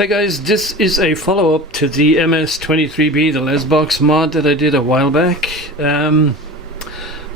Hi guys, this is a follow-up to the MS23B, the Lesbox mod that I did a while back. A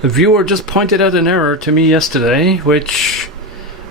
viewer just pointed out an error to me yesterday, which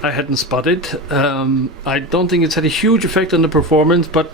I hadn't spotted. I don't think it's had a huge effect on the performance, but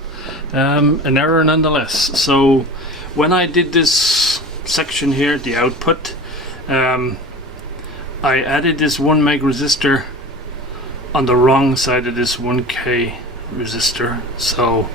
an error nonetheless. So when I did this section here, the output, I added this 1 meg resistor on the wrong side of this 1K resistor, so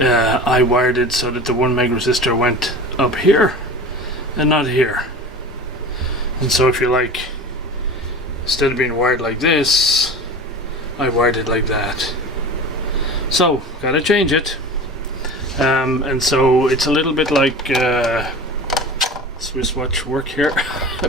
I wired it so that the 1 meg resistor went up here and not here. And so if you like, instead of being wired like this, I wired it like that. So gotta change it. And so it's a little bit like Swiss watch work here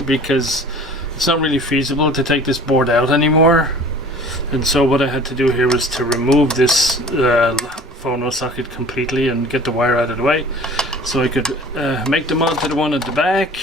because it's not really feasible to take this board out anymore. And so what I had to do here was to remove this phono socket completely and get the wire out of the way, so I could make the mod to the one at the back,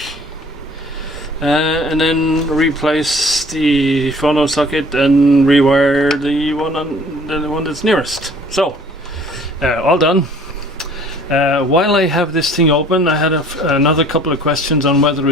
and then replace the phono socket and rewire the one that's nearest. So all done. While I have this thing open, I had another couple of questions on whether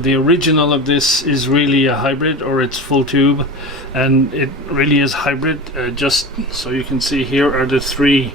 the original of this is really a hybrid or it's full tube, and it really is hybrid. Just so you can see, here are the 3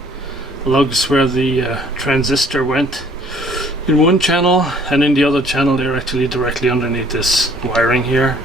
lugs where the transistor went in one channel, and in the other channel they're actually directly underneath this wiring here.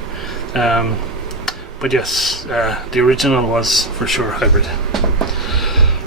But yes, the original was for sure hybrid.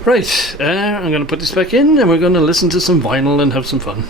Right, I'm going to put this back in and we're going to listen to some vinyl and have some fun.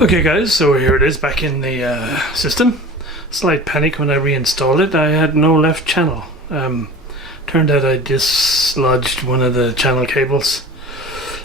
Okay guys, so here it is back in the system. Slight panic when I reinstalled it. I had no left channel. Turned out I dislodged one of the channel cables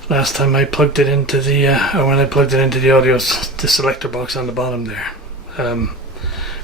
last time I plugged it into the when I plugged it into the audio, the selector box on the bottom there.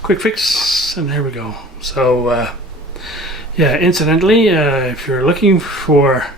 Quick fix, and here we go. So yeah, incidentally, if you're looking for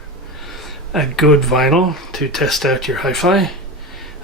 a good vinyl to test out your hi-fi,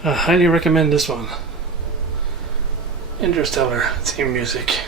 I highly recommend this one. Interstellar theme music.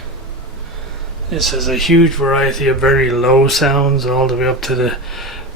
This has a huge variety of very low sounds all the way up to the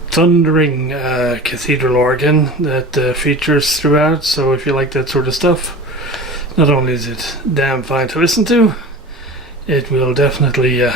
thundering cathedral organ that features throughout. So if you like that sort of stuff, not only is it damn fine to listen to, it will definitely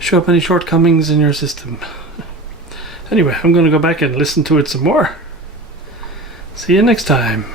show up any shortcomings in your system. Anyway, I'm going to go back and listen to it some more. See you next time.